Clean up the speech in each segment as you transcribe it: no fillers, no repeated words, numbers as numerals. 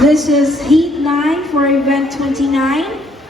This is Heat 9 for Event 29.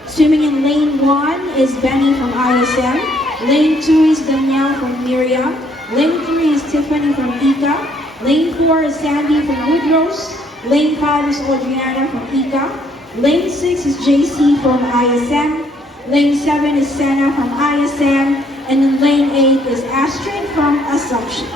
Swimming in Lane 1 is Benny from ISM. Lane 2 is Danielle from Miriam. Lane 3 is Tiffany from Ika. Lane 4 is Sandy from Woodrose. Lane 5 is Audriana from Ika. Lane 6 is JC from ISM. Lane 7 is Senna from ISM. And in Lane 8 is Astrid from Assumption.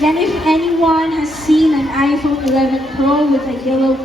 Then if anyone has seen an iPhone 11 Pro with a yellow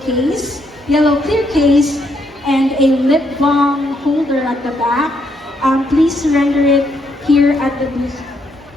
clear case, and a lip balm holder at the back, please surrender it here at the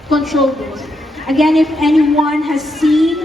control booth. Again, if anyone has seen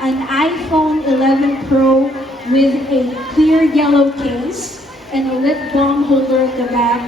an iPhone 11 Pro with a clear yellow case and a lip balm holder at the back,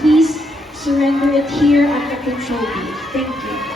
please surrender it here at the control booth. Thank you.